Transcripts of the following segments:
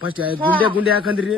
first ಗುಂಡೆ ಗುಂಡೆ ಯಾಕಂದ್ರಿ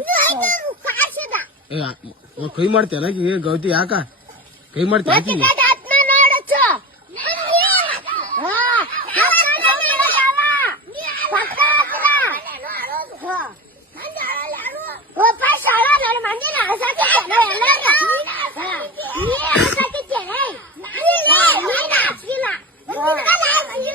ಕೈ ಮಾಡ್ತೇನ ಗೌತಿ ಯಾಕ ಕೈ ಮಾಡ್ತೇನೆ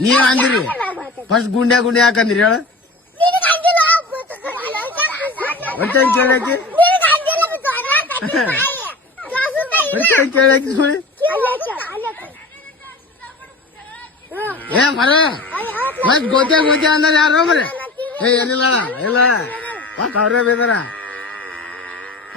ನೀವ್ ಅಂದ್ರಿ ಫಸ್ಟ್ ಗುಂಡೆ ಗುಂಡೆ ಯಾಕಂದ್ರಿ ಹೇಳ ಕೇಳಕ್ಕೆ ಕೇಳಕ್ಕೆ ಸುಳಿ ಏ ಮರೆ ಮತ್ ಗೋತೆ ಗೋತೆ ಅಂದ್ರ ಯಾರು ಮರೆ ಏ ಏನಿಲ್ಲ ಇಲ್ಲ ಅವ್ರೇ ಬೇದಾರ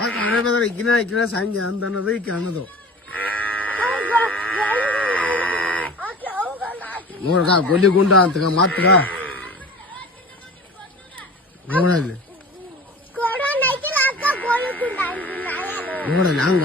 ಅವ್ರೇ ಬೇದಾರ ಇಕ್ಕಿನ ಸಂಜೆ ಅಂತ ಅನ್ನೋದು ಈಕೆ ಅನ್ನೋದು ನೋಡ್ಗ ಗೋಲಿ ಗುಂಡ ಅಂತ ಮಾತ್ಗ ನೋಡಲ್ಲಿ ನೋಡ ಹಂಗ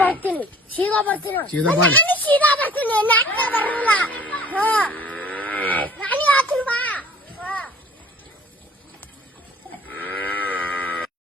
ಬರ್ತೀನಿ ಸೀದಾ ಬರ್ತೀನಿ ಸೀದಾ ಸೀದಾ ಬರ್ತೀನಿ ಬರಲ್ಲ